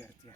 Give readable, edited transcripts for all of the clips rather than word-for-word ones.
terter.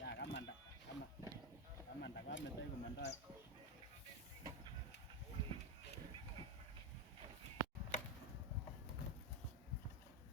Ya kamanda kametai komanda.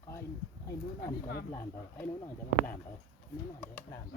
I know not the land. I know not the land. I know not the land.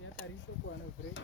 Ya taristo kuana break.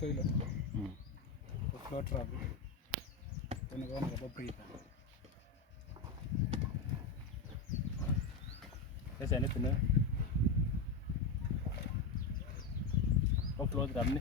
Toilet. Floor travel. Then go on the breather. That's anything. Floor travel.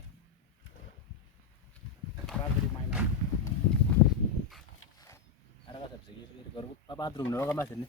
Rather minor. I don't know. Bathroom no come in.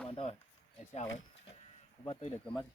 One door. A shower. What toilet come out?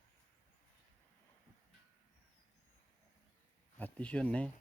Partition ne?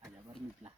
Aja baru mitla.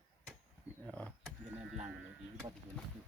Ya. Jangan bilang kalau di partition itu.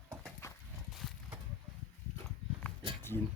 Jin.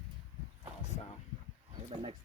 Asa. Ayo the next.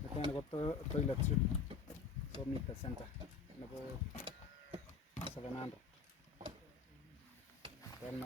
Ito na ko toilet suite. So meet the center. Nako 700. Then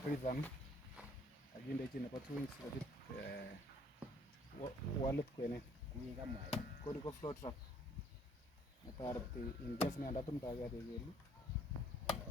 prison. Again they chin nako 2 weeks with wallet ko ne. Ni kamay. Ko ko floor trap. Natarati investment ndatun kagari gelu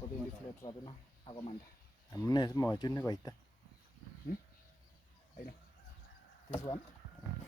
kodi ndi float rabina akomanda Amune simachune koita. Aina this one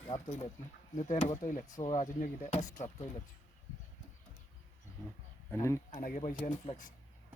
yap toilet niten ko toilet so ajinyo kinde extra toilet Anin ana keboisien flex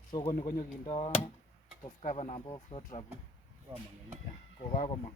so koni konyo kindo top cover nambo float rab ko kakomong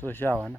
so shower na.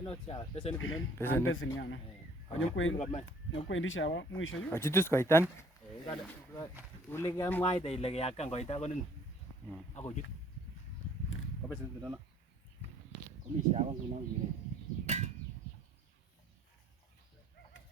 No shower pesa ni binon Pesa ni yana Yung kwendi shower mwisho yu achitus koitan. Ule kaya mwai ta ile kaya kan koita ko nun ako jut ko pesa ni binon ko mi shower ko nang ni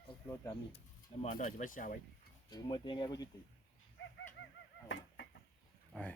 ko float ami na mando aja ba shower ko mo tenga ko jut Ai